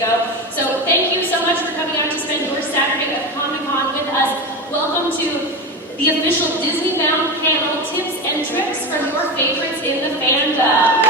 ago. So thank you so much for coming out to spend your Saturday at Comic-Con with us. Welcome to the official Disneybound panel, tips and tricks from your favorites in the fandom.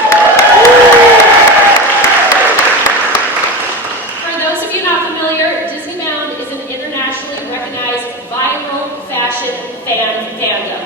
For those of you not familiar, Disneybound is an internationally recognized viral fashion fandom.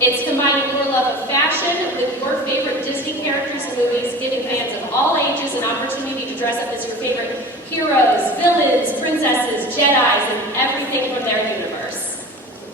It's combining your love of fashion with your favorite Disney characters and movies, giving fans of all ages an opportunity to dress up as your favorite heroes, villains, princesses, Jedis, and everything from their universe.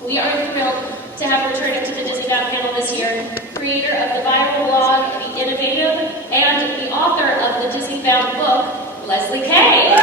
We are thrilled to have returning to the Disneybound panel this year, creator of the viral blog, the innovative, and the author of the Disneybound book, Leslie Kay.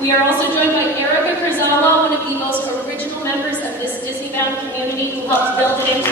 We are also joined by Erika Kurzawa, one of the most original members of this Disneybound community who helped build it into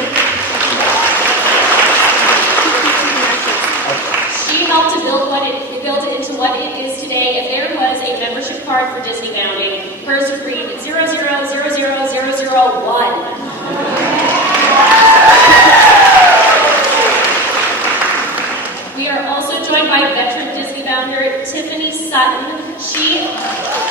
what it is today. If there was a membership card for Disneybounding, hers would read 0000001. We are also joined by veteran Disneybounder Tiffany Sutton.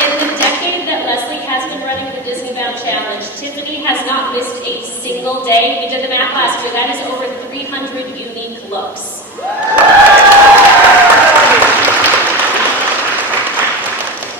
In the decade that Leslie has been running the Disneybound Challenge, Tiffany has not missed a single day. We did the math last year. That is over 300 unique looks.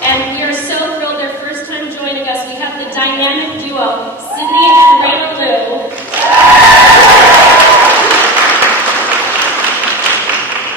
And we are so thrilled they're first time joining us. We have the dynamic duo, Sydney and Rayna Lew.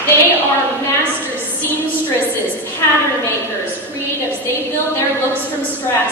They are master seamstresses, pattern makers, creatives. They build their looks from scratch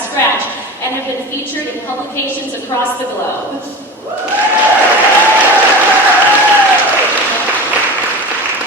and have been featured in publications across the globe.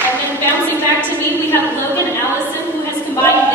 And then bouncing back to me, we have Logan Allison, who has combined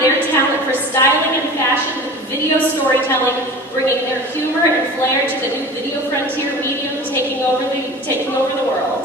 their talent for styling and fashion with video storytelling, bringing their humor and flair to the new video frontier medium, taking over the world.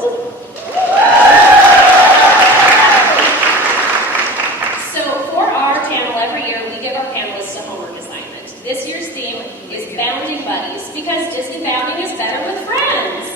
So for our panel, every year we give our panelists a homework assignment. This year's theme is Bounding Buddies, because Disney bounding is better with friends.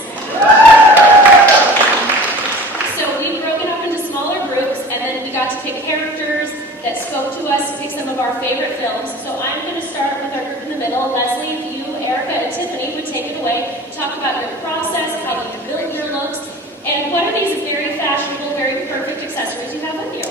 So we've broken up into smaller groups, and then we got to pick characters that spoke to us, pick some of our favorite films. So I'm going to start with our group in the middle. Leslie, if you, Erika, and Tiffany would take it away, talk about your process, how you built your looks, and what are these very fashionable, very perfect accessories you have with you?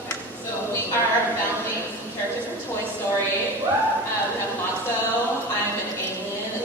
Okay, so we are bounding some characters from Toy Story. We have Lotso, I'm an alien, and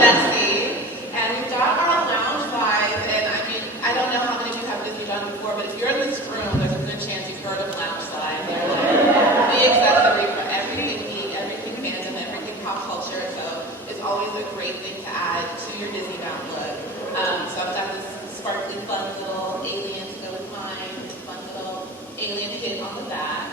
Jessie. And we've got our lounge vibe, and I mean, I don't know how many of you have Disneybound before, but if you're in this room, there's a good chance you've heard of lounge slide. They're like the accessory for everything geek, everything fandom, everything pop culture, so it's always a great thing to add to your Disneybound look. So I've got this sparkly, fun little alien to go with mine, fun little alien kit on the back.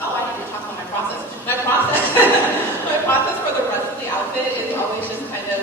I didn't talk about my process. My process for the rest of the outfit is always just kind of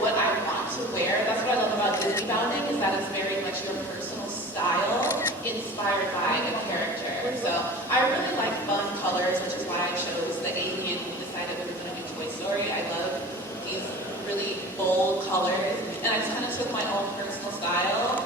what I want to wear. That's what I love about Disneybounding, is that it's very much your personal style inspired by a character. So I really like fun colors, which is why I chose the alien. We decided we were going to do Toy Story. I love these really bold colors, and I just kind of took my own personal style.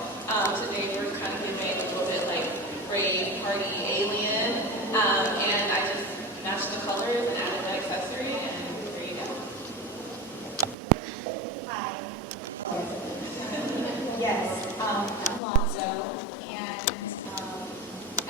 Today we're kind of giving a little bit like brave, party alien, and I just matched the colors and added my accessory, and there you go. Hi. Yes, I'm Lotso, and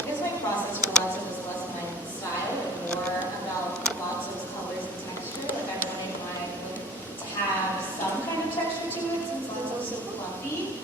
I guess my process for Lotso was less my style and more about Lotso's colors and texture. Like I wanted my look to have some kind of texture to it, since it's also fluffy.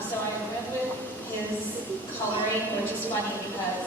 So I went with his coloring, which is funny because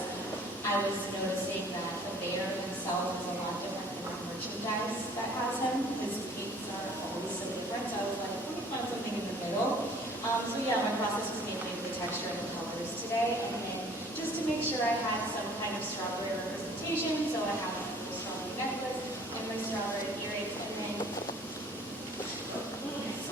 I was noticing that the bear himself is a lot different than the merchandise that has him. His feet are always so different, so I was like, let me find something in the middle. So yeah, my process was mainly the texture and the colors today, and then just to make sure I had some kind of strawberry representation, so I have a little strawberry necklace and my strawberry earrings, and then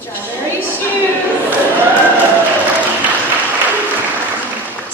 strawberry shoes.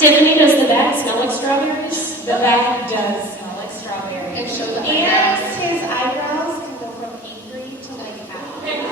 Tiffany, does the bag smell like strawberries? The bag does smell like strawberry. And show the And his eyebrows can go from angry to like happy.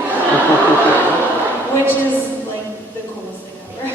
Which is like the coolest thing ever.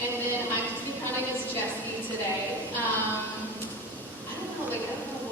And then I'm just becoming as Jessie today. I don't know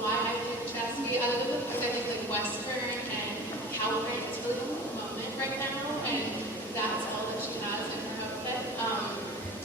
why I picked Jessie. Other than because I think like Western and cowboy is really in the moment right now, and that's all that she has in her outfit.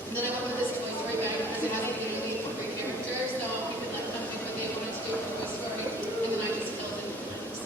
And then I went with this Toy Story bag because it has like literally every character, so you could like kind of think what they wanted to do for Toy Story, and then I just filled in the blanks.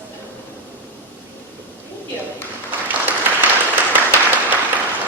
Thank you.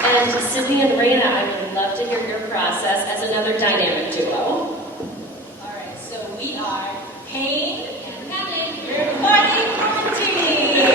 And Sydney and Rayna, I would love to hear your process as another dynamic duo. All right, so we are Pain and Panic. We're party quarantine.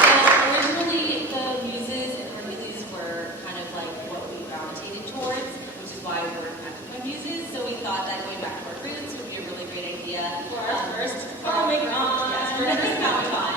So originally, the muses and Hercules were kind of like what we gravitated towards, which is why we're connected by muses. So we thought that going back to our roots would be a really great idea for our first Comic-Con. Yes, for our first Comic-Con.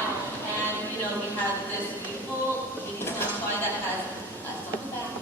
And we have this beautiful 80s toy that has us on the back.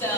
So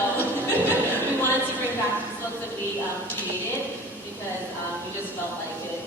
we wanted to bring back these looks that we created because we just felt like it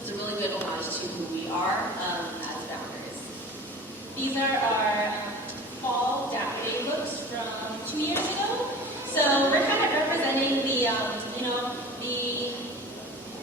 was a really good homage to who we are as founders. These are our fall Dapper Day looks from 2 years ago. So we're kind of representing the, the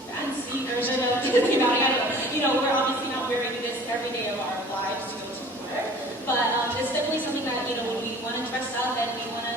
fancy version of Disneybound. We're obviously not wearing this every day of our lives to go to work, but it's definitely something that, when we want to dress up and we want to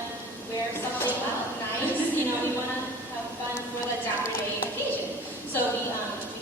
wear something nice, we want to have fun for the Dapper Day occasion. So we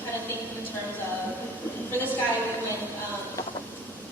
kind of think in terms of, for this guy, when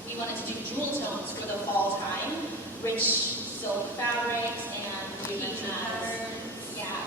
we wanted to do jewel tones for the fall time, rich silk fabrics, and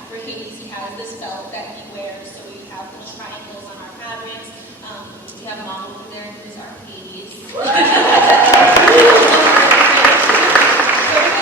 for Hades, he has this belt that he wears, so we have the triangles on our fabrics. We have Mom over there, who's our Hades. So because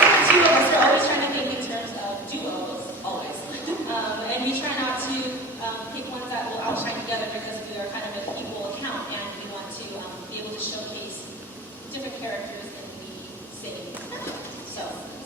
the two of us are always trying to think in terms of duos, always. And we try not to pick ones that will outshine together because we are kind of an equal account, and we want to be able to showcase different characters in the same account.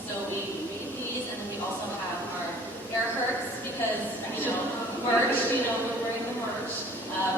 So we made these, and then we also have our air hurts because, merch, we're wearing the merch.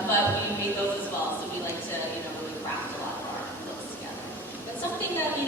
But we made those as well, so we like to, really craft a lot of our looks together. But something that, you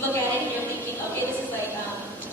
look at it and you're thinking, okay, this is like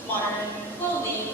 modern clothing.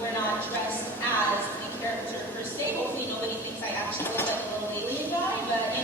We're not dressed as the character per se. Hopefully nobody thinks I actually look like a little alien guy, but,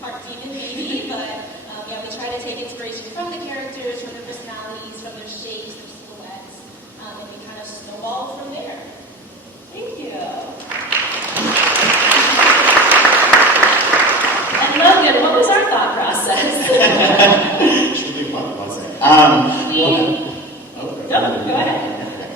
part demon maybe. But, we try to take inspiration from the characters, from their personalities, from their shapes, their silhouettes, and we kind of snowball from there. Thank you. And Logan, what was our thought process? What was it? Go ahead.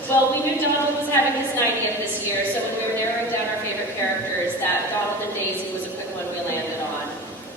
Well, we knew Donald was having his 90th this year, so when we were narrowing down our favorite characters, that Donald and Daisy was a quick one we landed on.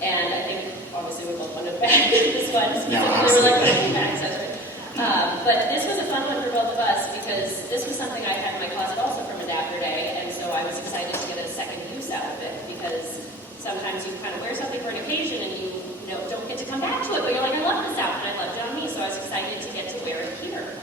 And I think, obviously, we both wanted back this one. No, we were like, bags, that's right. But this was a fun one for both of us because this was something I had in my closet also from a Dapper Day, and so I was excited to get a second use out of it because sometimes you kind of wear something for an occasion and you don't get to come back to it, but you're like, I love this outfit, I loved it on me, so I was excited to get to wear it here.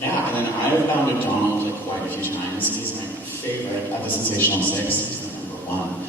Yeah, and then I've found Donald quite a few times. He's my favorite of the Sensational Six. He's the number one.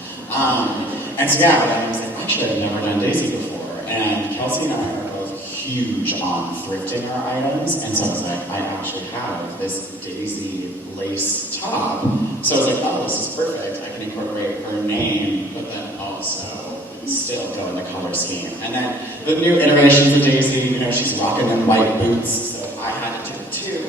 And so I was like, actually, I've never done Daisy before. And Kelsey and I are both huge on thrifting our items, and so I was like, I actually have this Daisy lace top. So I was like, oh, this is perfect. I can incorporate her name, but then also still go in the color scheme. And then the new iterations of Daisy, she's rocking them white boots, so I had to do it too.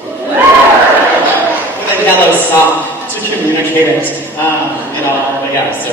With a yellow sock to communicate it. But yeah, so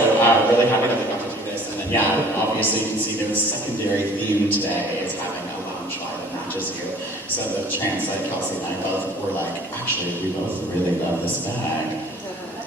really happy that we got to do this. And then obviously you can see the secondary theme today is having a lounge bar that matches you. So the chance that Kelsey and I both were like, actually, we both really love this bag.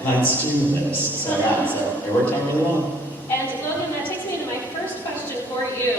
Let's do this. So so it worked out really well. And Logan, that takes me to my first question for you.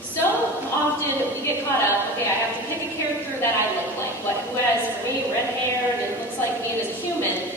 So often we get caught up, okay, I have to pick a character that I look like, who has, for me, red hair and it looks like me and is a human.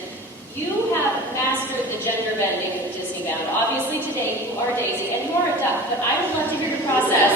You have mastered the gender bending in Disneybound. Obviously today you are Daisy and you are a duck, but I would love to hear your process.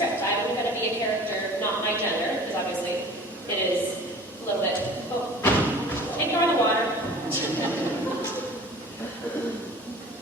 script. I'm going to be a character, not my gender, because obviously it is a little bit, ignore the water.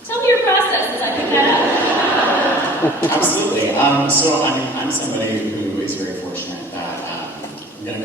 Tell me your process as I pick that up. Absolutely. So I'm somebody who is very fortunate that I'm gonna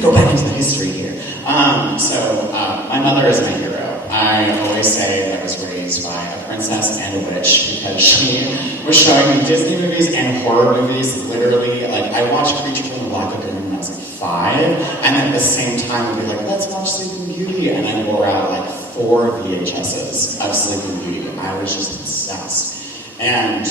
go back into the history here. My mother is my hero. I always say that I was raised by a princess and a witch because she was showing me Disney movies and horror movies. Literally, like I watched Creature from the Black Lagoon when I was like 5, and then at the same time would be like, let's watch Sleeping Beauty, and I wore out like 4 VHSs of Sleeping Beauty. I was just obsessed. And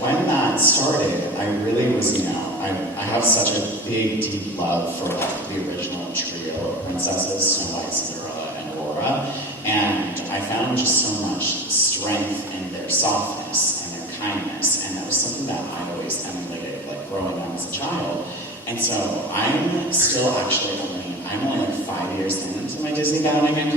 when that started, I really was, I have such a big, deep love for like the original trio of princesses, Snow White, Cinderella, and Aurora. And I found just so much strength in their softness and their kindness. And that was something that I always emulated, like growing up as a child. And so I'm still actually I'm only like 5 years into my Disneybounding and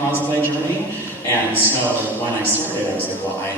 cosplay journey. And so when I started, I was like, well, I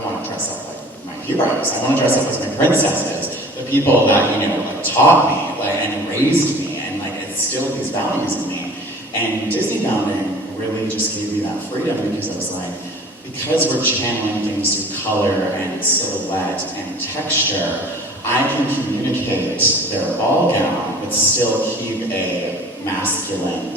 want to dress up like my heroes. I want to dress up as my princesses, the people that, like, taught me, like, and raised me, and like instilled these values in me. And Disneybounding really just gave me that freedom because I was like, because we're channeling things through color and silhouette and texture, I can communicate their ball gown, but still keep a masculine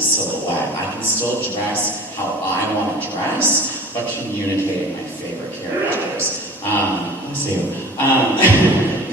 silhouette. I can still dress how I want to dress, but communicating my favorite characters. Let's see.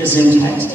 Zoom tight.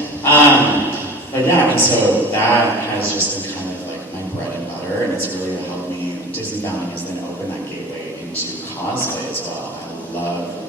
But yeah, and so that has just been kind of like my bread and butter, and it's really helped me. Disneybounding has then opened that gateway into cosplay as well. I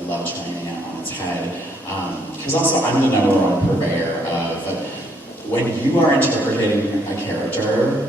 love turning it on its head. Because also I'm the number one purveyor of when you are interpreting a character,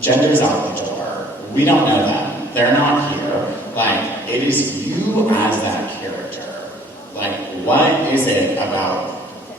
gender's out the door. We don't know them. They're not here. Like, it is you as that character. Like, what is it about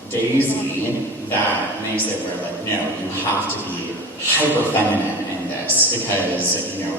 Daisy that makes it where, like, no, you have to be hyper feminine in this? Because,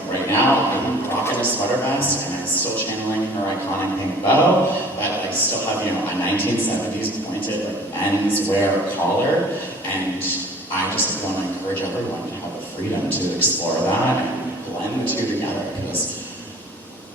right now I'm rocking a sweater vest and I'm still channeling her iconic pink bow, but I still have, a 1970s pointed like menswear collar, and I just want to encourage everyone to have the freedom to explore that and blend the two together because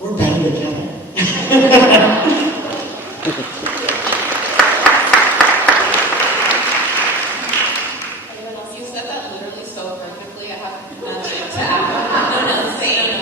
we're better together. Anyone else? You said that literally so perfectly. I have nothing to add. No, same.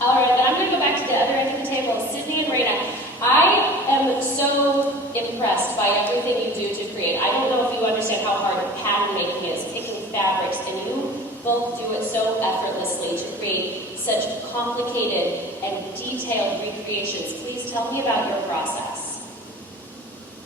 All right, then I'm going to go back to the other end of the table. Sydney and Rayna, I am so impressed by everything you do to create. I don't know if you understand how hard pattern making is, picking fabrics, and you both do it so effortlessly to create such complicated and detailed recreations. Please tell me about your process.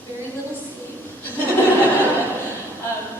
Very little sleep.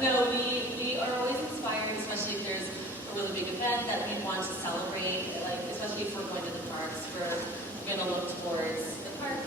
No, we are always inspired, especially if there's a really big event that we want to celebrate. Like, especially if we're going to the parks, we're going to look towards the park,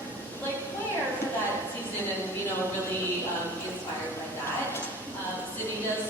like where for that season, and really be inspired by that. Sydney does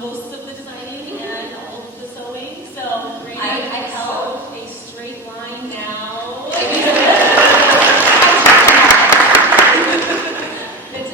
most of the designing and all of the sewing, so I help a straight line now.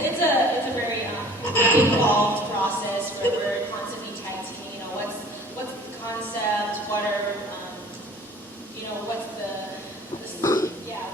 It's a very involved process where we're constantly testing, what's the concept, what are,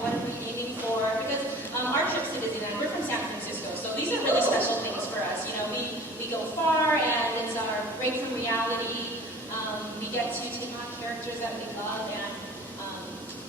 what are we aiming for? Because our trips to Disneyland, we're from San Francisco, so these are really special things for us. We go far, and it's our break from reality. We get to take on characters that we love and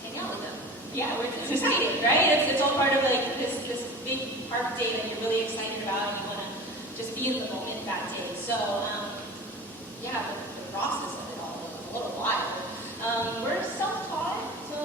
hang out with them. Yeah, it's exciting, right? It's all part of like this big park day that you're really excited about, and you want to just be in the moment that day. So, the process of it all is a little wild. We're self-taught, so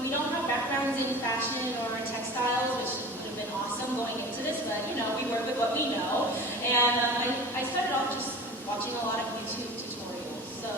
we don't have backgrounds in fashion or textiles, which would have been awesome going into this, but we work with what we know. And I started off just watching a lot of YouTube tutorials. So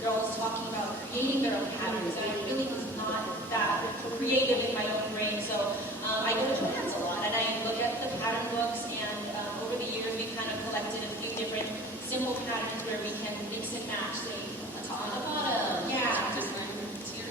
girls talking about creating their own patterns, and I really was not that creative in my own brain. So I go to Joann's a lot, and I look at the pattern books, and over the years we've kind of collected a few different simple patterns where we can mix and match, say, a top and a bottom. Yeah. Different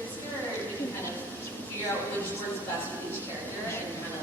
skirt. You can kind of figure out which works best with each character and kind of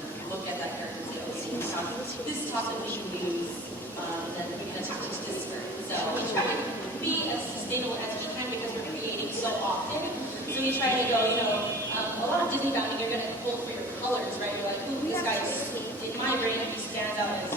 try to go, a lot of Disney bounding, you're going to pull for your colors, right? You're like, ooh, this guy is, in my brain, he stands out as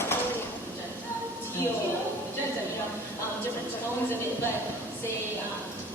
teal, magenta, different tones of it. But say,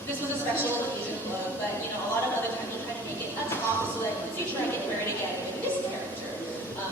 this was a special occasion look, but, a lot of other times you kind of make it a top so that in the future I can wear it again with this character.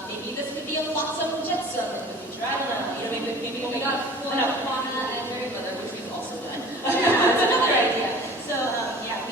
Maybe this could be a flotsam jetsam in the future. I don't know. Maybe when we got Fauna and Mary Mother, which we've also done. That's another idea. So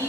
we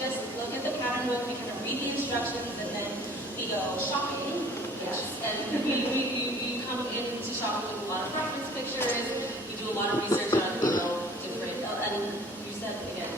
just look at the pattern book, we kind of read the instructions, and then we go shopping. Yes, and we come into shopping with a lot of reference pictures. We do a lot of research on different. And you said again,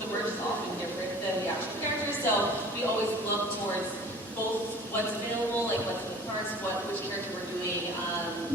the merch is often different than the actual characters, so we always look towards both what's available, like what's in the cards, which character we're doing,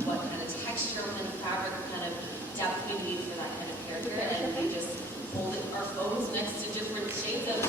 what kind of texture, what kind of fabric, what kind of depth we need for that kind of character, and we just hold our phones next to different shades of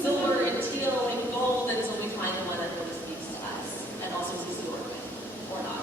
silver and teal and gold until we find the one that really speaks to us, and also sees the work with, or not.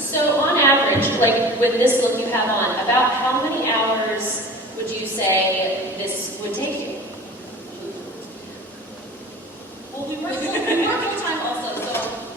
So on average, like with this look you have on, about how many hours would you say this would take you? Well, we work full time also, so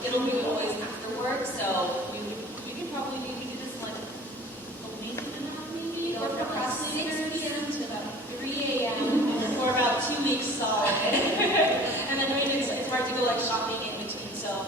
it'll be always after work. So you could probably maybe do this like a week and a half, maybe, or from about 6 p.m. to about 3 a.m. for about 2 weeks solid. And then maybe it's hard to go like shopping in between. So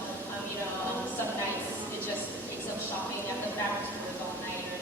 some nights it just takes up shopping at the fabric stores all night, or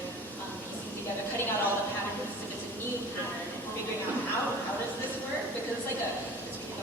piecing together, cutting out all the patterns if it's a new pattern, and figuring out how does this work, because it's like a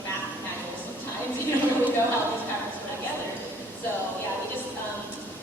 math manual sometimes, when we know how these patterns put together. So yeah, we just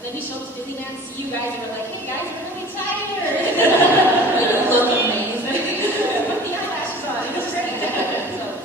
then we show up to Disneyland, see you guys, and we're like, hey guys, we're really tired. You look amazing. Put the eyelashes on. It's ready. So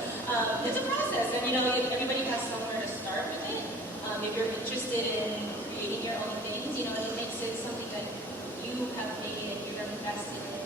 it's a process, and everybody has somewhere to start with it. If you're interested in creating your own things, it makes it something that you have made and you're invested in.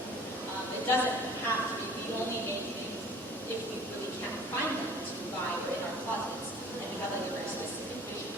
It doesn't have to be. We only make things if we really can't find them to buy or in our closets, and we have like a very specific vision.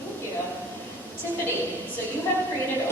Thank you. Tiffany, so you have created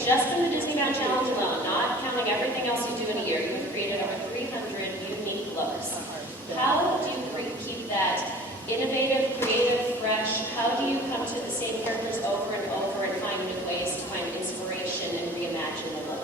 just in the Disneybound Challenge alone, not counting everything else you do in a year, you have created over 300 unique looks. How do you keep that innovative, creative, fresh? How do you come to the same characters over and over and find new ways to find inspiration and reimagine the look?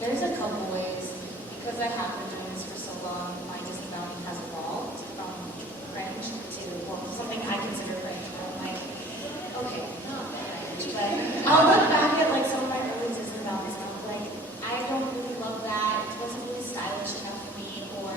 There's a couple ways. Because I have been doing this for so long, my Disney bounding has evolved from cringe to something I consider cringe. Where I'm like, okay, not cringe, but I'll look back at like some of my early Disney boundings and I'm like, I don't really love that. It wasn't really stylish enough for me, or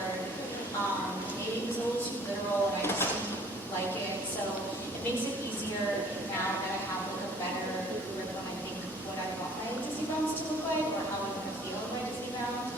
maybe it was a little too literal and I just didn't like it. So it makes it easier now that I have like a better grip on I think what I want my Disney bounds to look like, or how I want to feel in my Disney bound.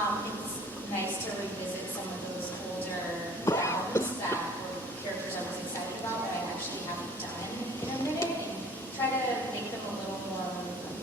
It's nice to revisit some of those older gowns that were characters I was excited about that I actually haven't done in a minute, and try to make them a little more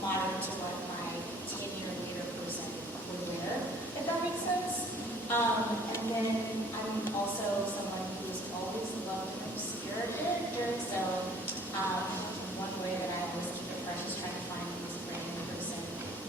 modern to what my 10-year theater person would wear, if that makes sense. And then I'm also someone who's always loved obscure characters, so one way that I always keep it fresh is trying to find these brand new person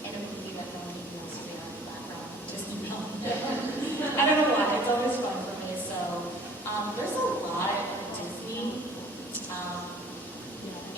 in a movie that no one even wants to be on the background. I don't know why, it's always fun for me. So there's a lot of Disney,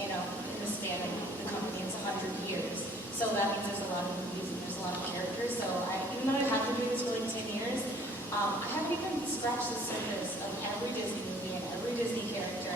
in the span of the company, it's 100 years. So that means there's a lot of movies and there's a lot of characters. So even though I have been doing this for like 10 years, I haven't even scratched the surface of every Disney movie and every Disney character.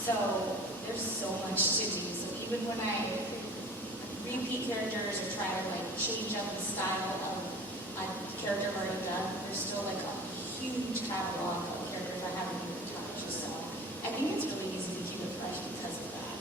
So there's so much to do. So even when I repeat characters or try to like change up the style of a character I've already done, there's still like a huge catalog of characters I haven't even touched. So I think it's really easy to keep it fresh because of that.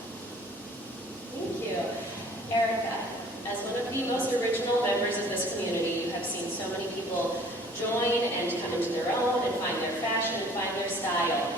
Thank you. Erika, as one of the most original members of this community, you have seen so many people join and come into their own and find their fashion and find their style.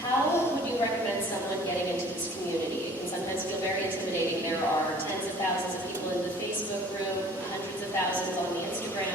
How would you recommend someone getting into this community? It can sometimes feel very intimidating. There are tens of thousands of people in the Facebook group, hundreds of thousands on the Instagram.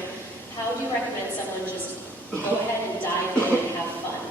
How do you recommend someone just go ahead and dive in and have fun?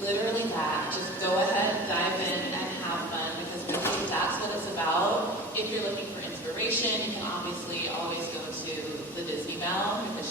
Literally that. Just go ahead, dive in, and have fun, because really that's what it's about. If you're looking for inspiration, you can obviously always go to the Disneybound, because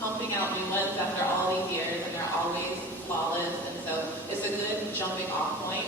pumping out new ones after all these years, and they're always flawless. And so it's a good jumping off point.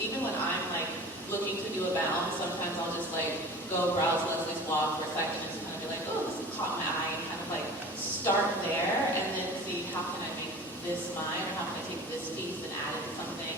Even when I'm like looking to do a bound, sometimes I'll just like go browse Leslie's blog for a second and just kind of be like, oh, this caught my eye, and kind of like start there, and then see how can I make this mine, or how can I take this piece and add it to something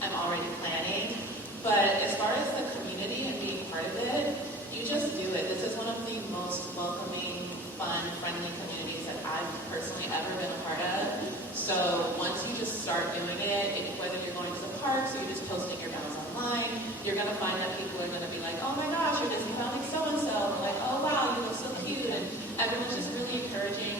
I'm already planning. But as far as the community and being part of it, you just do it. This is one of the most welcoming, fun, friendly communities that I've personally ever been a part of. So once you just start doing it, whether you're going to the parks or you're just posting your bounds online, you're going to find that people are going to be like, oh my gosh, you're Disney bounding so-and-so. And like, oh wow, you look so cute. And everyone's just really encouraging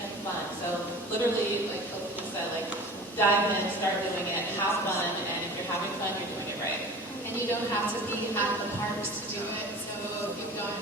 and fun. So literally, like Kelsey said, like dive in, start doing it, have fun, and if you're having fun, you're doing it right. And you don't have to be at the parks to do it. So if you've got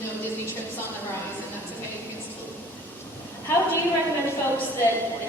no Disney trips on the horizon, that's okay. You can still. How do you recommend folks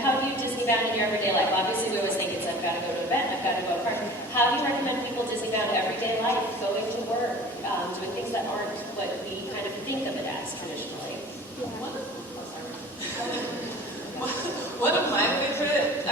how do you Disneybound in your everyday life? Obviously, we always think it's I've got to go to an event, I've got to go to a park. How do you recommend people Disneybound everyday life, going to work, doing things that aren't what we kind of think of it as traditionally? One of my favorite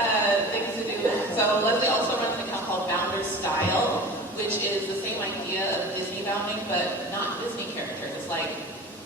things to do is, so Leslie also runs an account called Bounders Style, which is the same idea of Disney bounding, but not Disney characters. It's like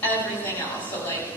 everything else. So like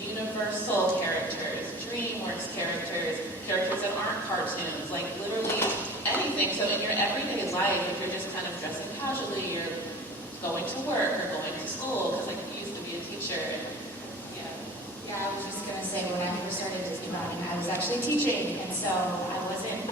Universal characters, DreamWorks characters, characters that aren't cartoons, like literally anything. So in your everyday life, if you're just kind of dressing casually, you're going to work or going to school, because like you used to be a teacher. Yeah, I was just going to say, when I first started Disney bounding, I was actually teaching, and so I wasn't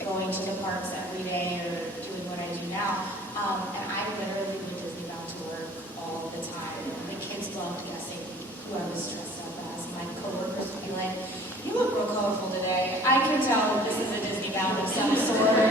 going to the parks every day or doing what I do now. And I literally would Disney bound to work all the time. The kids loved guessing who I was dressed up as. My coworkers would be like, "You look real colorful today. I can tell that this is a Disney bound of some sort.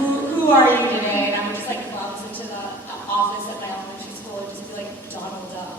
Who are you today?" And I would just like bounce into the office at my elementary school and just be like, "Donald Duck."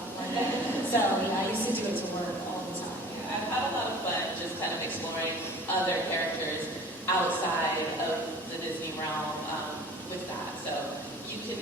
So yeah, I used to do it to work all the time. Yeah, I've had a lot of fun just kind of exploring other characters outside of the Disney realm with that. So you can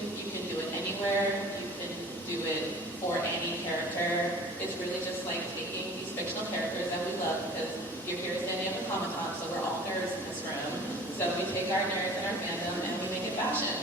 do it anywhere. You can do it for any character. It's really just like taking these fictional characters that we love, because you're here standing at the Comic-Con, so we're all nerds in this room. So we take our nerds and our fandom and we make it fashion.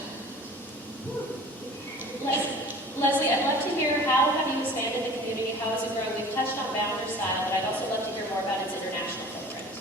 Leslie, I'd love to hear, how have you expanded the community? How has it grown? We've touched on Bounder Style, but I'd also love to hear more about its international footprint.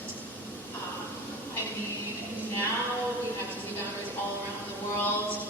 I mean, now we have Disney bounders all around the world.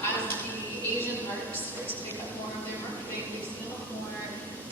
As the Asian parks start to pick up more of their marketing, we've seen a lot more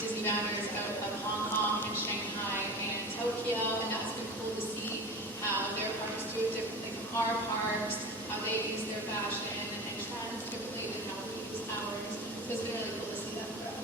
Disney bounders out of Hong Kong and Shanghai and Tokyo, and that's been cool to see how their parks do it differently from our parks, how they use their fashion and trends differently than how we use ours. So it's been really cool to see that grow.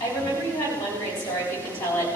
I remember you had one great story, if you can tell it,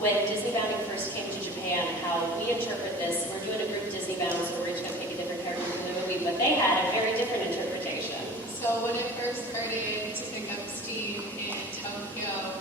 when Disney bounding first came to Japan, how we interpret this. We're doing a group Disney bound, so we're each going to pick a different character from the movie, but they had a very different interpretation. So when it first started to pick up steam in Tokyo,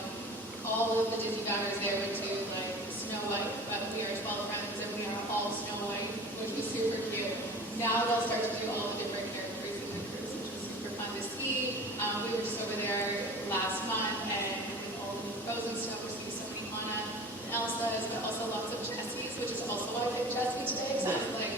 all of the Disney bounders there would do like Snow White, but we are 12 friends and we are all Snow White, which was super cute. Now they'll start to do all the different characters in the groups, which was super fun to see. We were just over there last month, and with all the new Frozen stuff, we're seeing so many Anna and Elsa's, but also lots of Jessies, which is also why I picked Jessie today. So it's like,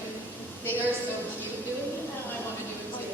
they are so cute doing it now. I want to do it too.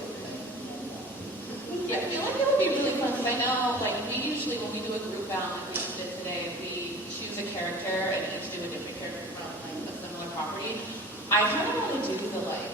Yeah, I feel like it would be really fun, because I know, like, we usually, when we do a group bound, like we did today, we choose a character and each do a different character from like a similar property. I kind of want to do the like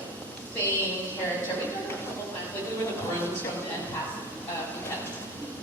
same character. We've done it a couple times. Like we were the grooms from Fantastic.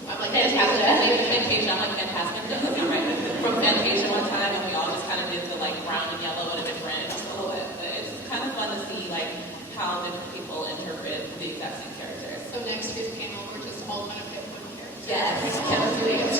I'm like Fantasia. I'm like Fantastic. I'm right. From Fantasia one time, and we all just kind of did the like brown and yellow and a different silhouette. But it's kind of fun to see like how different people interpret the exact same characters. So next year's panel, we're just all going to pick one character. Yes, Kim's doing it.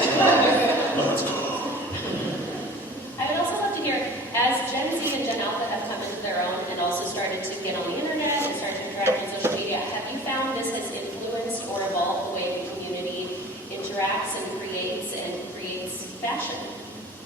Let's go. I would also love to hear, as Gen Z and Gen Alpha have come into their own and also started to get on the internet and start to interact on social media, have you found this has influenced or evolved the way the community interacts and creates fashion?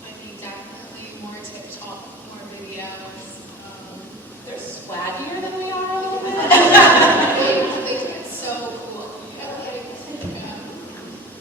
I think definitely more TikTok, more videos. They're swaggier than we are a little bit. They do it so cool.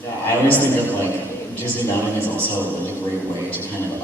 Yeah, I always think of like Disneybounding is also a really great way to kind of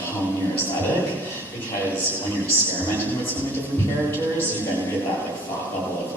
hone your aesthetic, because when you're experimenting with so many different characters, you then get that thought bubble of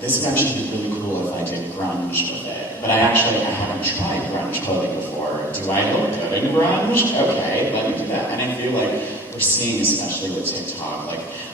this would actually be really cool if I did grunge with it. But I haven't tried grunge clothing before. Do I look good in grunge? Okay, let me do that. And I feel like we're seeing, especially with TikTok,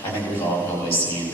I think we've all probably seen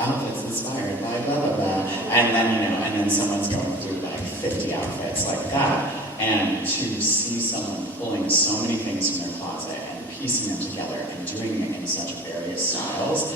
outfits inspired by blah blah blah, and then someone's going through 50 outfits like that, and to see someone pulling so many things from their closet and piecing them together and doing it in such various styles,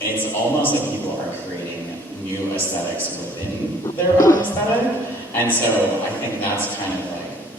it's almost like people are creating new aesthetics within their own aesthetic. And so I think that's kind of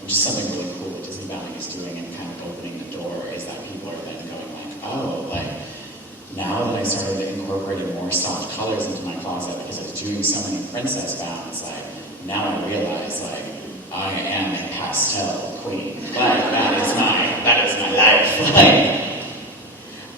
just something really cool that Disneybounding is doing and kind of opening the door, is that people are then going now that I started incorporating more soft colors into my closet because I was doing so many princess bounds, now I realize I am a pastel queen. That is my life.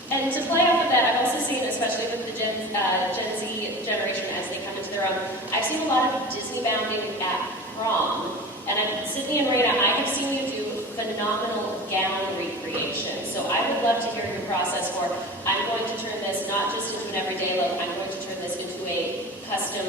And to play off of that, I've also seen, especially with the Gen Z generation as they come into their own, I've seen a lot of Disneybounding at prom. And Sydney and Rayna, I have seen you do phenomenal gown recreation. So I would love to hear your process for, I'm going to turn this not just into an everyday look, I'm going to turn this into a custom,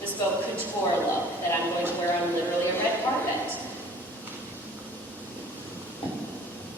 bespoke couture look that I'm going to wear on literally a red carpet.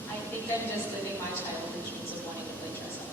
I think I'm just living my childhood dreams of wanting to play dress up.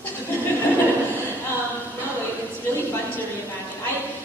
It's really fun to reimagine.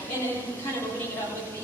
And then kind of opening it up with the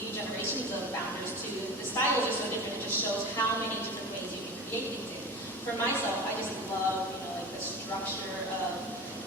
new generations of founders too. The styles are so different. It just shows how many different ways you can create things in. For myself, I just love, the structure of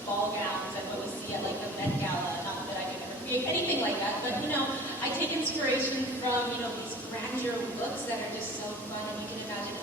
ball gowns and what we see at the Met Gala. Not that I could ever create anything like that, but I take inspiration from these grandeur looks that are just so fun. And you can imagine,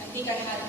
I think I had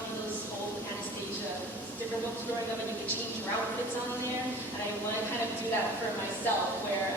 one of those old Anastasia different books growing up, and you could change your outfits on there. And I want to kind of do that for myself, where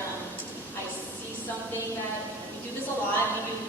I see something that we do this a lot. We do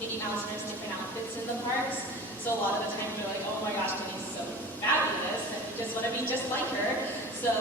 Mickey Mouse wears different outfits in the parks. So a lot of the time you're like, oh my gosh, Minnie's so fabulous, and we just want to be just like her. So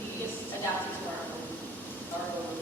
we just adapted to our own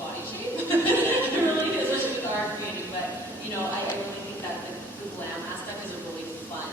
body shape. It really is, especially with our creating. But I really think that the glam aspect is a really fun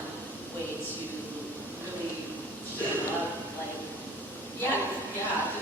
way to really show up,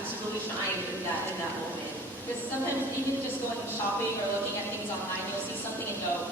to really shine in that moment. Because sometimes even just going shopping or looking at things online, you'll see something and go,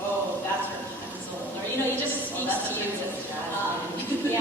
oh, that's her pencil, or it just speaks to you. The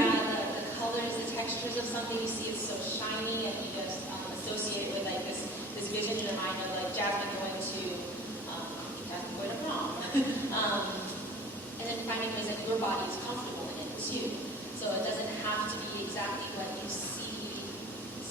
colors, the textures of something you see is so shiny, and you just associate it with this vision in your mind of Jasmine going to prom. And then finding ways that your body is comfortable in it too. So it doesn't have to be exactly what you see.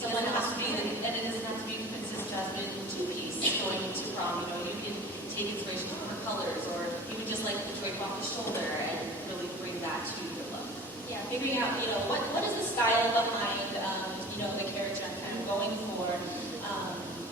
And it doesn't have to be Princess Jasmine two-piece going into prom. You can take inspiration from her colors, or even just the drape off the shoulder and really bring that to your look. Yeah, figuring out, what is the style behind, the character I'm kind of going for.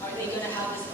Are they going to have this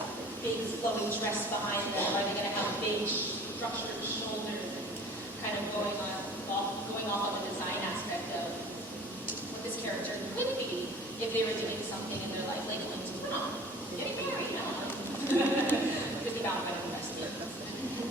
big flowing dress behind them? Are they going to have big structured shoulders? And kind of going off on the design aspect of what this character could be if they were doing something in their life, like going to prom, getting married, Disney Bound kind of invested.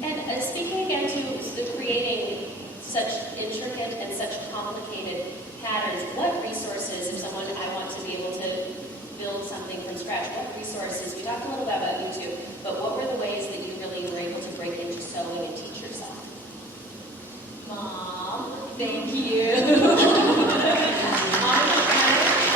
And speaking again to creating such intricate and such complicated patterns, what resources, if I want to be able to build something from scratch, what resources, we talked a little bit about YouTube, but what were the ways that you really were able to break into sewing and teach yourself? Mom, thank you. Mom is a parent.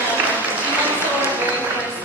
She also our very first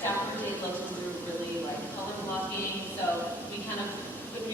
Dapper Day looks we were really color blocking. So we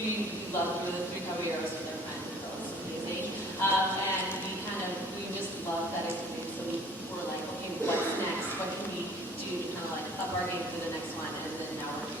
we loved the 3 caballeros with their friends. It was amazing. And we just loved that experience. So we were like, okay, what's next? What can we do to kind of up our game for the next one? And then now we're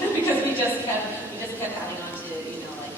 here because we just kept adding on to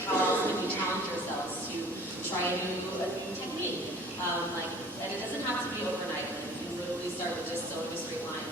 how else can we challenge ourselves to try a new technique? And it doesn't have to be overnight. You can literally start with just sewing a straight line,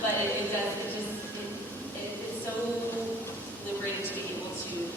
but it's so liberating to be able to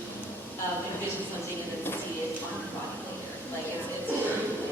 envision something and then see it on your body later. It's really cool.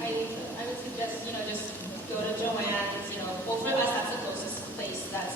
I would suggest just go to Joann's. Well, for us that's the closest place that's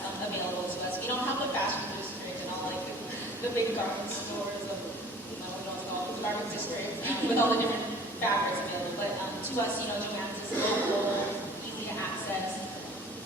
big garment stores of, we don't know, garment districts with all the different fabrics available. But to us, Joann's is local, easy to access,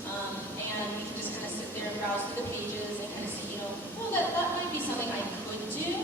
and we can just kind of sit there and browse through the pages and kind of see, well, that might be something I could do.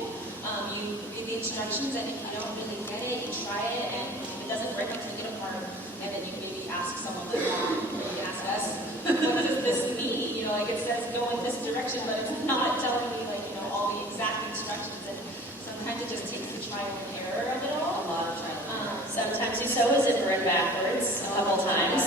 You read the instructions, and if you don't really get it, you try it, and if it doesn't work, you take it apart, and then you maybe ask someone like that, or you ask us, what does this mean? It says go in this direction, but it's not telling me all the exact instructions, and sometimes it just takes the trial and error of it all. A lot of trial and error. Sometimes you sew a zipper in backwards a couple times.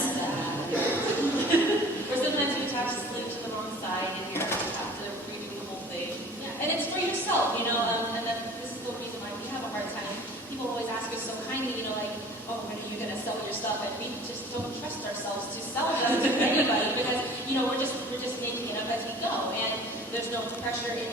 Or sometimes you attach a sleeve to the wrong side and you have to redo the whole thing. Yeah, and it's for yourself, and this is the reason why we have a hard time. People always ask us so kindly, oh, when are you going to sell your stuff? And we just don't trust ourselves to sell them to anybody because, we're just making it up as we go. And there's no pressure in,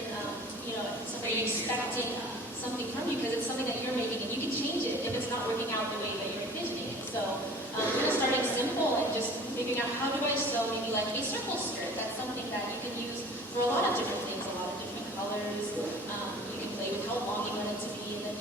somebody expecting something from you because it's something that you're making and you can change it if it's not working out the way that you're envisioning it. So we're just starting simple and just figuring out how do I sew maybe like a circle skirt. That's something that you can use for a lot of different things, a lot of different colors. You can play with how long you want it to be, and then,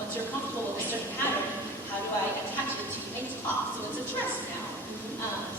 once you're comfortable with a certain pattern, how do I attach it to a top so it's a dress now?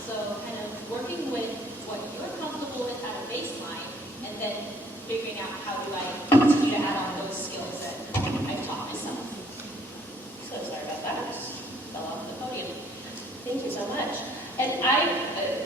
So kind of working with what you're comfortable with at a baseline, and then figuring out how do I continue to add on those skills that I've taught myself. So sorry about that. Fell off the podium. Thank you so much. And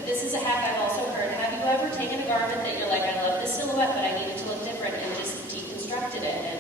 this is a hack I've also heard. Have you ever taken a garment that you're like, I love this silhouette, but I need it to look different, and just deconstructed it? And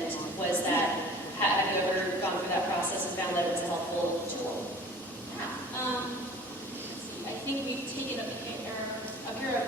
have you ever gone through that process and found that it was a helpful tool? Yeah. Let's see. I think we've taken a pair of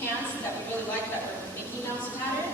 pants that we really liked that were Mickey Mouse pattern,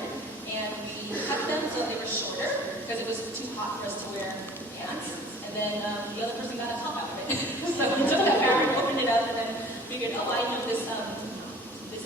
and we cut them so they were shorter because it was too hot for us to wear pants. And then the other person got a top out of it. So we took that fabric, opened it up, and then figured, I know this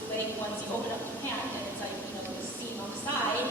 leg, once you open up the pant, and it's like, the seam on the side,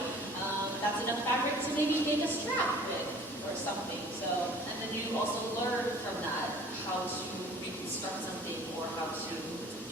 that's enough fabric to maybe make a strap with or something. So, and then you also learn from that how to reconstruct something or how to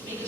make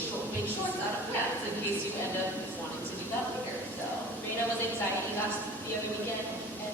shorts out of pants in case you end up wanting to do that later. So Rayna was anxiety last the other weekend, and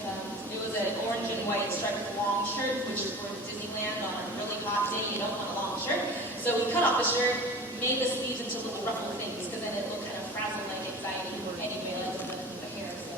it was an orange and white striped long shirt, which for Disneyland on a really hot day, you don't want a long shirt. So we cut off the shirt, made the sleeves into little ruffled things, because then it looked kind of frazzled like anxiety anyway, like the hair. So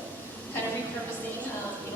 kind of repurposing,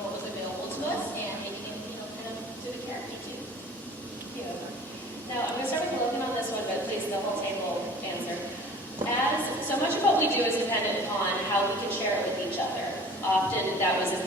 what was available to us and making it, kind of to the character too. Thank you. Now, I'm going to start with Logan on this one, but please, the whole table answer. As so much of what we do is dependent upon how we can share it with each other. Often that was a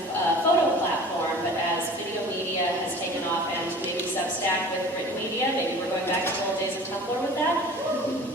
photo platform, but as video media has taken off and maybe Substack with written media, maybe we're going back to the old days of Tumblr with that,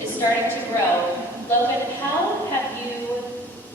is starting to grow. Logan, how have you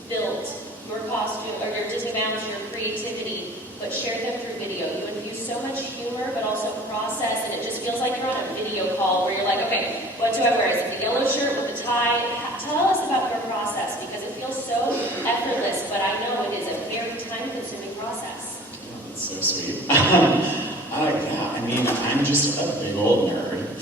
built your costume, or your Disneybound, your creativity, but shared them through video? You infuse so much humor, but also process, and it just feels like you're on a video call where you're like, okay, what do I wear? Is it the yellow shirt with the tie? Tell us about your process, because it feels so effortless, but I know it is a very time-consuming process. That's so sweet. I'm just a big old nerd,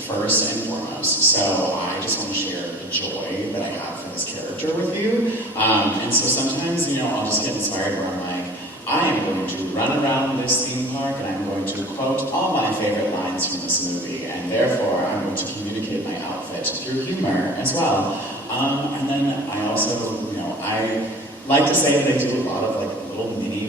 first and foremost, so I just want to share the joy that I have for this character with you. And so sometimes, I'll just get inspired where I'm like, I am going to run around this theme park and I'm going to quote all my favorite lines from this movie, and therefore I'm going to communicate my outfit through humor as well. And then I also, I like to say that I do a lot of little mini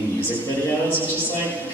music videos, which is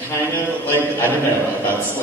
kind of I don't know if that's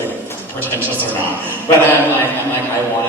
pretentious or not, but I want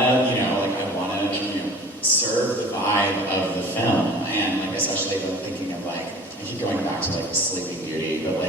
to serve the vibe of the film, and especially when thinking of I keep going back to the Sleeping Beauty, but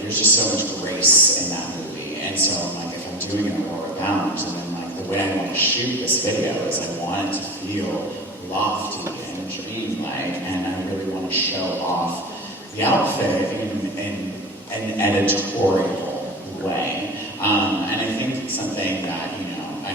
there's just so much grace in that movie, and so if I'm doing an Aurora Bound, and then the way I want to shoot this video is I want it to feel lofty and dreamlike, and I really want to show off the outfit in an editorial way. And I think something that, I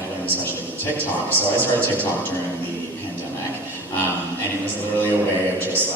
learned especially with TikTok. So I started TikTok during the pandemic, and it was literally a way of just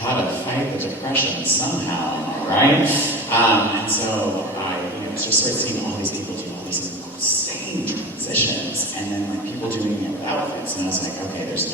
gotta fight the depression somehow, am I right? And so I just started seeing all these people do all these insane transitions, and then people people doing it with outfits, and I was like, okay, there's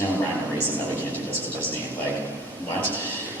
no rhyme or reason that we can't do this with Disney. Like, what?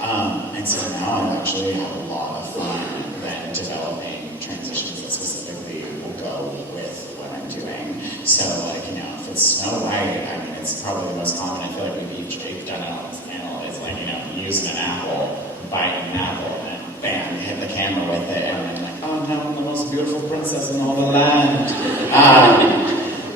And so now I actually have a lot of fun then developing transitions that specifically will go with what I'm doing. So, like, you know, if it's Snow White, I mean, it's probably the most common. I feel like we've done it on this panel. It's like, you know, using an apple, biting an apple, and bam, hit the camera with it, and then like, oh, now I'm the most beautiful princess in all the land.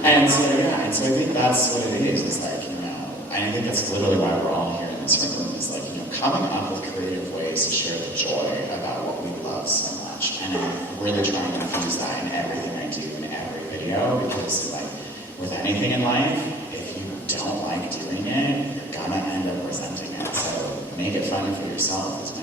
And so I think that's what it is. It's like, you know, and I think that's literally why we're all here in this room. Is like, you know, coming up with creative ways to share the joy about what we love so much. And I'm really trying to infuse that in everything I do in every video, because like with anything in life, if you don't like doing it, you're gonna end up resenting it. So make it fun for yourself is my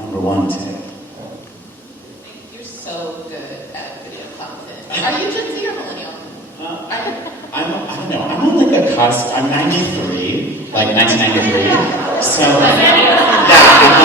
number one tip. You're so good at video content. Are you Gen Z or millennial? I don't know. I'm on like the cusp. I'm 93, like 1993. So I'm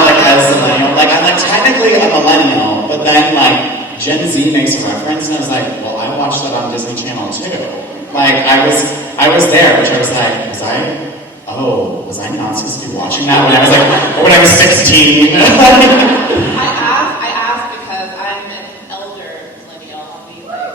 like as a millennial. Like I'm like technically a millennial, but then like Gen Z makes a reference, and I was like, well, I watched that on Disney Channel too. Like I was there, which I was like, was I not supposed to be watching that when I was 16? I asked because I'm an elder millennial. I'll be like,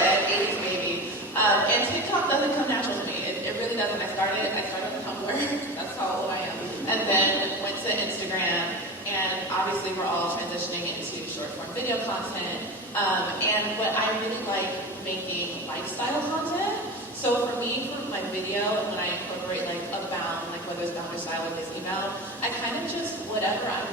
an 80s baby. And TikTok doesn't come natural to me. It really doesn't. I started with Tumblr. That's how old I am. And then went to Instagram. And obviously we're all transitioning into short form video content. And what I really like making lifestyle content. So for me, for my video, and when I incorporate like a bound, like whether it's bound or style or Disneybound, I kind of just, whatever I'm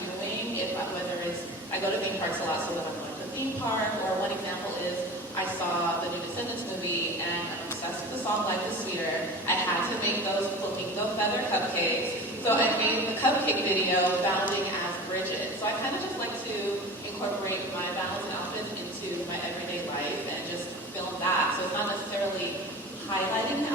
doing, whether it's, I go to theme parks a lot, so then I'm going to the theme park, or one example is, I saw the new Descendants movie, and I'm obsessed with the song Life is Sweeter. I had to make those flamingo feather cupcakes, so I made the cupcake video bounding as Bridget. So I kind of just like to incorporate my bounds and outfits into my everyday life, and just film that. So it's not necessarily highlighting the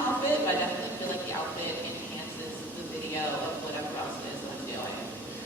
outfit, but I definitely feel like the outfit enhances the video of whatever else it is that I'm doing.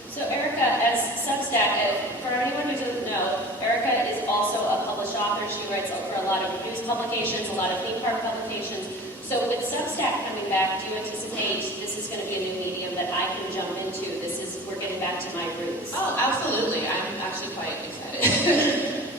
So Erika, as Substack, for anyone who doesn't know, Erika is also a published author. She writes for a lot of news publications, a lot of theme park publications. So with Substack coming back, do you anticipate this is going to be a new medium that I can jump into? We're getting back to my roots. Oh, absolutely. I'm actually quite excited.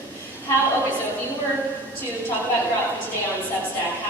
Okay, so if you were to talk about your outfit today on Substack,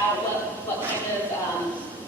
what kind of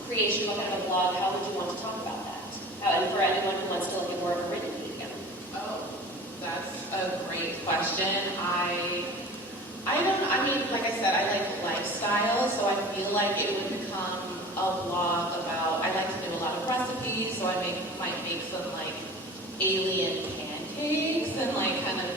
creation, what kind of a blog, how would you want to talk about that? And for anyone who wants to look at more of a written medium. Oh, that's a great question. Like I said, I like lifestyle, so I feel like it would become a blog about, I like to do a lot of recipes, so I might make some like alien pancakes and like kind of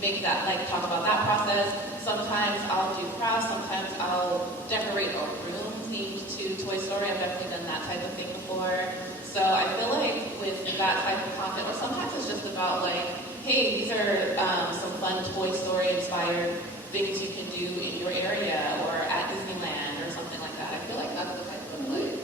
make that, like talk about that process. Sometimes I'll do crafts, sometimes I'll decorate a room themed to Toy Story. I've definitely done that type of thing before. So I feel like with that type of content, or sometimes it's just about like, hey, these are some fun Toy Story inspired things you can do in your area or at Disneyland or something like that. I feel like that's the type of like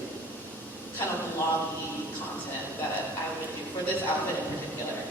kind of vloggy content that I would do for this outfit in particular.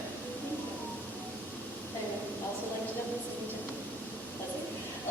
Also like to know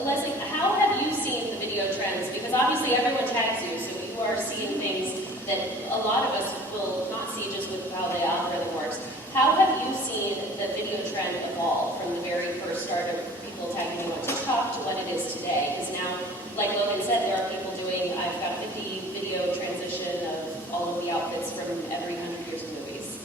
Leslie, how have you seen the video trends? Because obviously everyone tags you, so you are seeing things that a lot of us will not see just with how the algorithm works. How have you seen the video trend evolve from the very first start of people tagging you on TikTok to what it is today? Because now, like Logan said, there are people doing, I've got 50 video transition of all of the outfits from every 100 years of movies.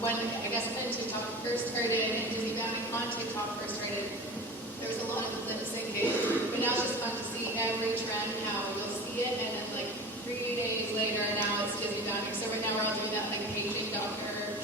When TikTok first started and Disneybound on TikTok first started, there was a lot of lip syncing. But now it's just fun to see every trend, how you'll see it, and then like 3 days later, now it's Disneybound. So right now we're all doing that like paging doctor.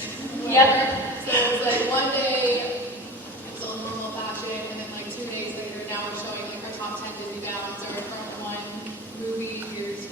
Yep. So it's like one day it's all normal fashion, and then like 2 days later, now we're showing like our top 10 Disneybounds or from one movie. Here's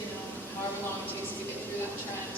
however long it takes to get through that trend.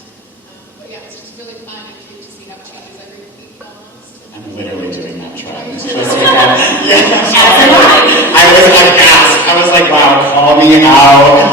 But yeah, it's just really fun and cute to see how it changes every week almost. I'm literally doing that trend. I was aghast. I was like, wow, call me out.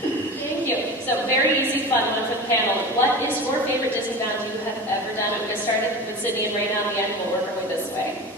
Thank you. So very easy, fun one for the panel. What is your favorite Disneybound you have ever done? I'm going to start with Sydney and Rayna at the end. We'll work our way this way.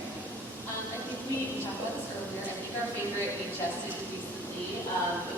I think we talked about this earlier. I think our favorite suggested recently. It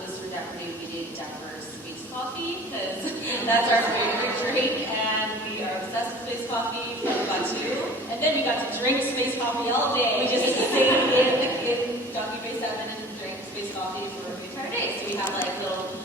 was for Dapper Day, we did Dapper Space Coffee, because that's our favorite drink, and we are obsessed with space coffee from Batu. And then we got to drink space coffee all day. We just stayed in Donkey Bay 7 and drank space coffee for the entire day. So we have like little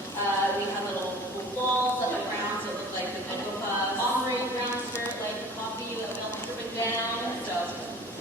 balls that went around, so it looked like the Cocoa Puffs. Ombre brown skirt, like coffee that milk dripping down. So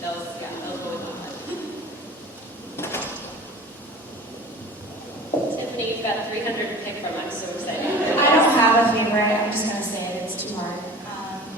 those really fun. Tiffany, you've got 300 to pick from. I'm so excited. I don't have a favorite. I'm just gonna say it. It's too hard.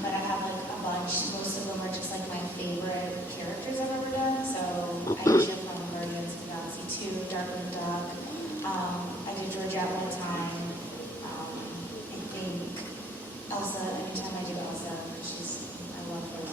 But I have like a bunch. Most of them are just like my favorite characters I've ever done. So Aisha from Guardians of the Galaxy 2, Darkwing Duck. I did Georgette one time. I think Elsa. Anytime I do Elsa, I love her.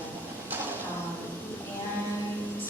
And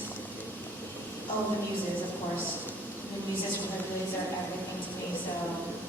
the Muses, of course. The Muses from Hercules are everything to me. So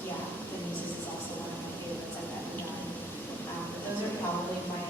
yeah, the Muses is also one of my favorites I've ever done. But those are probably my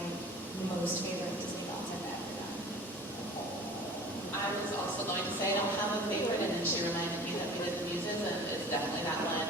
most favorite Disney films I've ever done. I was also going to say I don't have a favorite, and then she reminded me that we did the Muses, and it's definitely that one.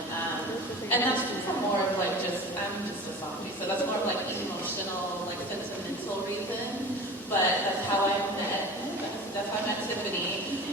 And that's for more of like I'm just a softie, so that's more of like emotional, like sentimental reason. But that's how I met Tiffany.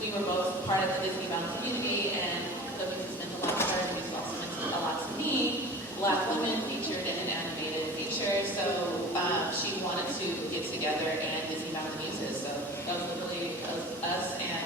We were both part of the Disneybound community, and the Muses meant a lot to her, and the Muses also meant a lot to me. Black women featured in an animated feature, so she wanted to get together and Disneybound the Muses. So that was literally us and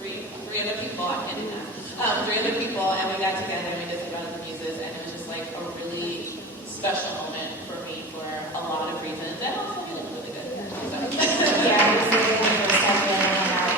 three other people. I can't do that. 3 other people, and we got together and we Disneybound the Muses, and it was just like a really special moment for me for a lot of reasons, and also we looked really good. So. Yeah, it was really the first time we ever went out.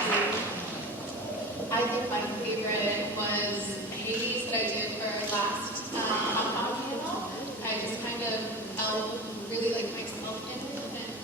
I think my favorite was Hades that I did for last panel. I just kind of felt really like myself in it, and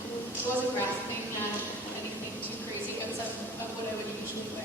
wasn't grasping at anything too crazy outside of what I would usually wear.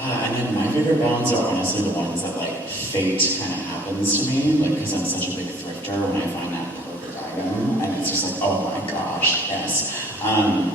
And then my favorite bounds are honestly the ones that like fate kind of happens to me, like because I'm such a big thrifter when I find that perfect item, and it's just like, oh my gosh, yes.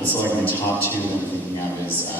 So like my top 2 I'm thinking of is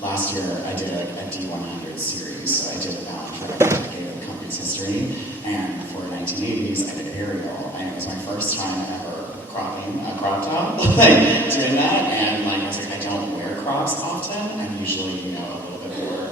last year I did a D100 series, so I did a bound for every decade of the company's history, and for 1980s I did Ariel, and it was my first time ever cropping a crop top, like doing that, and like I was like, I don't wear crops often. I'm usually, a little bit more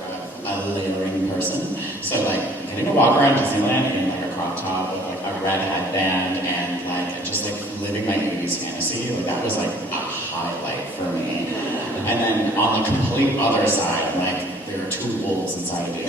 of a layering person. So like getting to walk around Disneyland in like a crop top with like a red headband and like just like living my 80s fantasy, like that was like a highlight for me. And then on the complete other side, I'm like, there are 2 wolves inside of you.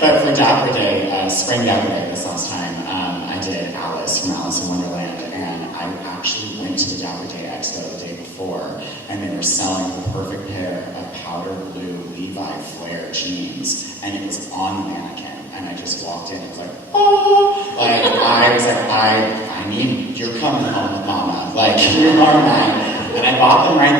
But for Dapper Day, Spring Dapper Day this last time, I did Alice from Alice in Wonderland, and I actually went to the Dapper Day Expo the day before, and they were selling the perfect pair of powder blue Levi flare jeans, and it was on the mannequin, and I just walked in and was like, oh! Like, I was like, I need, you're coming home with mama, like, you are mine. And I bought them right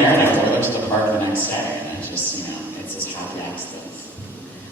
there, and I wore them to the park the next day, and it's just, it's just happy accidents.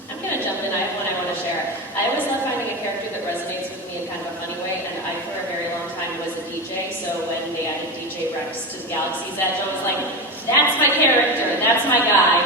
I'm going to jump in. I have one I want to share. I always love finding a character that resonates with me in kind of a funny way, and I, for a very long time, was a DJ, so when they added DJ Rex to the Galaxy's Edge, I was like, that's my character, that's my guy.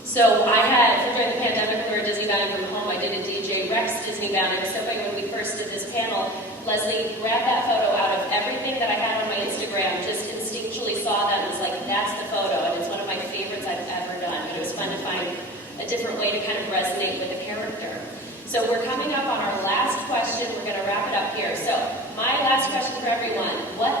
So I had, during the pandemic, we were Disneybounding from home, I did a DJ Rex Disneybound. It was so funny when we first did this panel, Leslie grabbed that photo out of everything that I had on my Instagram, just instinctually saw that and was like, that's the photo, and it's one of my favorites I've ever done. But it was fun to find a different way to kind of resonate with a character. So we're coming up on our last question. We're going to wrap it up here. So my last question for everyone, what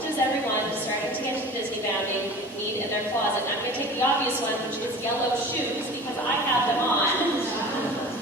does everyone starting to get into Disneybounding need in their closet? And I'm going to take the obvious one, which is yellow shoes, because I have them on.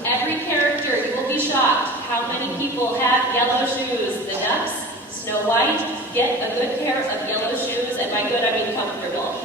Every character, you will be shocked how many people have yellow shoes. The Ducks, Snow White, get a good pair of yellow shoes, and by good I mean comfortable.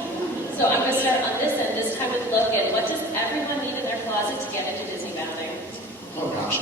So I'm going to start on this end, this time with Logan. What does everyone need in their closet to get into Disneybounding? Oh gosh,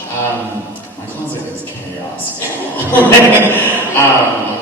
my closet is chaos.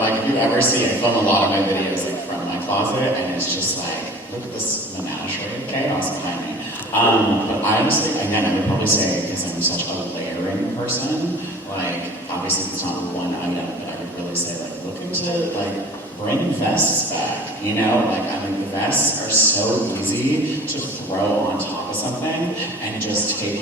Like if you ever see, I film a lot of my videos like from my closet, and it's just like, look at this menagerie of chaos behind me. But I honestly, again, I would probably say, because I'm such a layering person, like obviously it's not one item, but I would really say like look into like bring vests back, you know? Like, I mean, the vests are so easy to throw on top of something and just take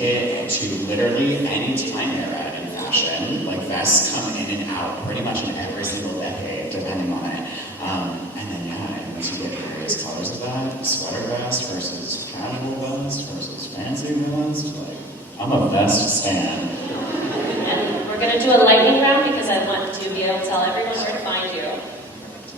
it to literally any time era in fashion. Like, vests come in and out pretty much in every single decade, depending on it. And then, yeah, and once you get various colors of that, sweater vest versus casual vest versus fancy vest, like, I'm a vest stan. And we're going to do a lightning round because I want to be able to tell everyone where to find you.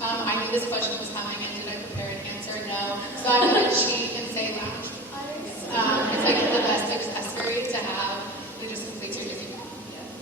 I knew this question was coming, and did I prepare an answer? No. So I'm going to cheat and say lounge supplies. It's like the best accessory to have. It just completes your Disney.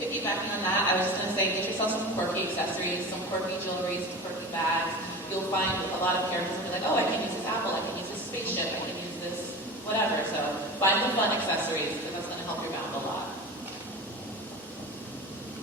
Piggybacking on that, I was just going to say, get yourself some quirky accessories, some quirky jewelry, some quirky bags. You'll find a lot of characters will be like, oh, I can use this apple, I can use this spaceship, I can use this whatever. So find the fun accessories because that's going to help your bound a lot.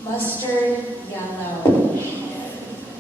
Mustard yellow.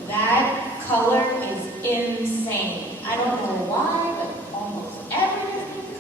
That color is insane. I don't know why, but almost every Disney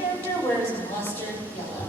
character wears mustard yellow.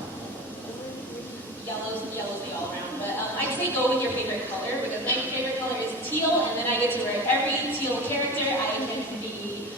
Yellow's the all-around, but I'd say go with your favorite color because my favorite color is teal, and then I get to wear every teal character. I can be,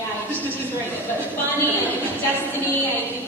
I just write it, but Bonnie, I can be Destiny, I can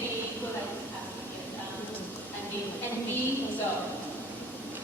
be, Envy. So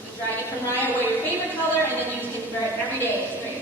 the dragon from Raya, wear your favorite color, and then you can wear it every day. It's great.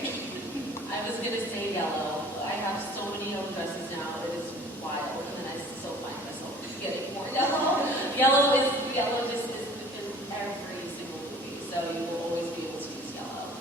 I was going to say yellow. I have so many yellow dresses now. It is wild. And I still find myself getting more yellow. Yellow just is in every single movie. So you will always be able to use yellow.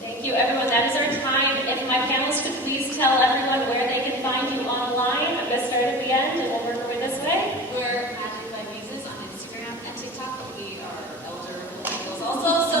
Thank you, everyone. That is our time. If my panelists could please tell everyone where they can find you online. I'm going to start at the end, and we'll work our way this way. We're Magic by Muses on Instagram and TikTok, but we are elder millennials also, so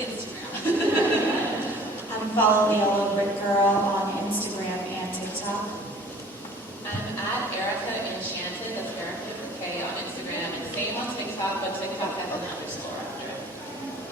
Instagram. Follow the Yellow Brick Girl on Instagram and TikTok. I'm at Erika Enchanted, that's Erika with K on Instagram, and same on TikTok, but TikTok has an underscore after it.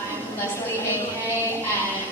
I'm Leslie AK and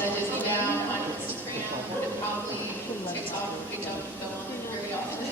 the Disneybound on Instagram and probably TikTok. I don't go on very often.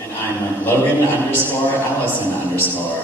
And I'm Logan _Allison_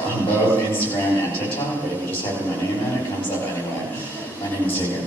on both Instagram and TikTok, but if you just type in my name in, it comes up anyway. My name is Tigger.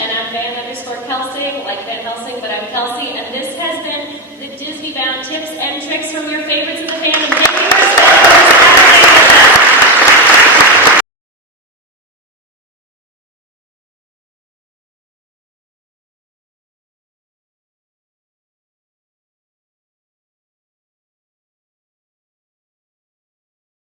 And I'm Van_Kelsey, like Van Helsing, but I'm Kelsey, and this has been the Disneybound tips and tricks from your favorite